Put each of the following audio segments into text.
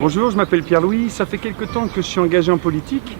Bonjour, je m'appelle Pierre-Louis, ça fait quelque temps que je suis engagé en politique.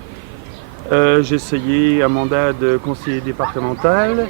J'ai essayé un mandat de conseiller départemental,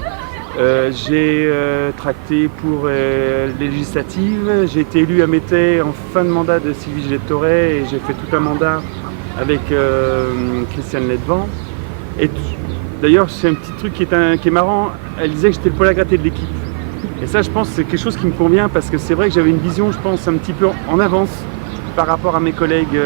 j'ai tracté pour les législatives, j'ai été élu à Métais en fin de mandat de Sylvie Gellet-Torret et j'ai fait tout un mandat avec Christiane Ledvant. Et d'ailleurs, c'est un petit truc qui est marrant, elle disait que j'étais le poil à gratter de l'équipe. Et ça, je pense, c'est quelque chose qui me convient parce que c'est vrai que j'avais une vision, je pense, un petit peu en avance par rapport à mes collègues.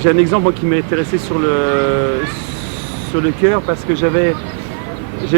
J'ai un exemple moi, qui m'est intéressé sur le cœur parce que j'avais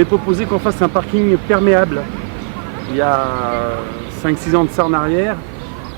proposé qu'on fasse un parking perméable il y a 5-6 ans de ça en arrière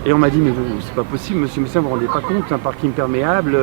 et on m'a dit mais c'est pas possible monsieur Messin, vous vous rendez pas compte, un parking perméable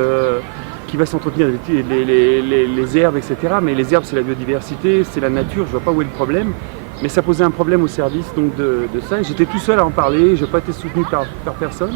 qui va s'entretenir les herbes, etc. Mais les herbes c'est la biodiversité, c'est la nature, je vois pas où est le problème. Mais ça posait un problème au service donc de ça. J'étais tout seul à en parler, je n'ai pas été soutenu par personne.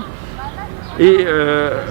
Et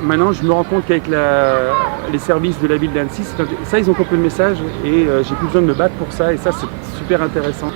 maintenant, je me rends compte qu'avec les services de la ville d'Annecy, ça, ils ont compris le message et j'ai plus besoin de me battre pour ça. Et ça, c'est super intéressant.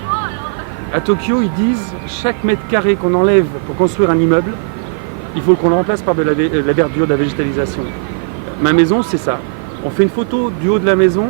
À Tokyo, ils disent chaque mètre carré qu'on enlève pour construire un immeuble, il faut qu'on le remplace par de la verdure, de la végétalisation. Ma maison, c'est ça. On fait une photo du haut de la maison.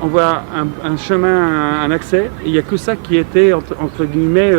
On voit un chemin, un accès, et il n'y a que ça qui était, entre guillemets,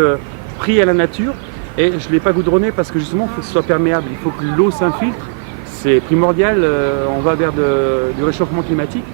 pris à la nature. Et je ne l'ai pas goudronné parce que justement, il faut que ce soit perméable. Il faut que l'eau s'infiltre, c'est primordial, on va vers du réchauffement climatique.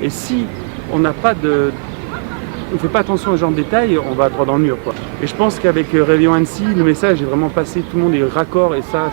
Et si on n'a pas on ne fait pas attention à ce genre de détails, on va droit dans le mur, quoi. Et je pense qu'avec Réveillons Annecy, le message est vraiment passé, tout le monde est raccord, et ça,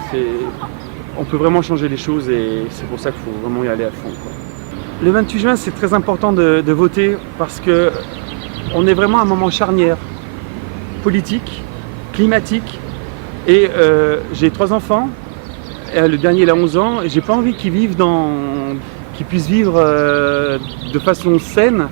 on peut vraiment changer les choses, et c'est pour ça qu'il faut vraiment y aller à fond, quoi. Le 28 juin, c'est très important de voter parce qu'on est vraiment à un moment charnière, politique, climatique. Et j'ai 3 enfants, le dernier il a 11 ans, et j'ai pas envie qu'ils puissent vivre de façon saine.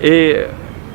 Et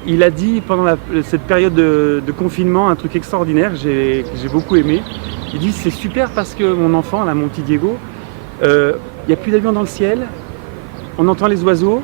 il a dit pendant cette période de confinement un truc extraordinaire, que j'ai beaucoup aimé. Il dit c'est super parce que mon enfant, là, mon petit Diego, il n'y a plus d'avions dans le ciel. On entend les oiseaux,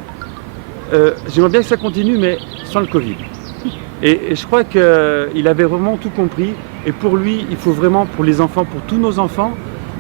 j'aimerais bien que ça continue, mais sans le Covid. Et je crois qu'il avait vraiment tout compris. Et pour lui, il faut vraiment, pour les enfants, pour tous nos enfants,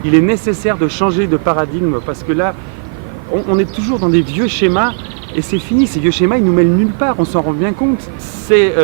il est nécessaire de changer de paradigme. Parce que là, on est toujours dans des vieux schémas. Et c'est fini, ces vieux schémas, ils nous mènent nulle part, on s'en rend bien compte. C'est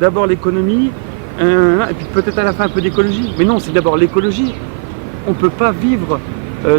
d'abord l'économie, et puis peut-être à la fin un peu d'écologie. Mais non, c'est d'abord l'écologie. On ne peut pas vivre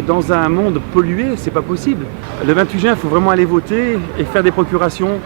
dans un monde pollué, c'est pas possible. Le 28 juin, il faut vraiment aller voter et faire des procurations.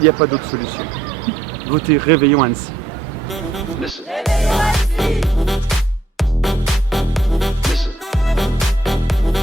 Il n'y a pas d'autre solution. Votez Réveillons Annecy. Réveillons Annecy.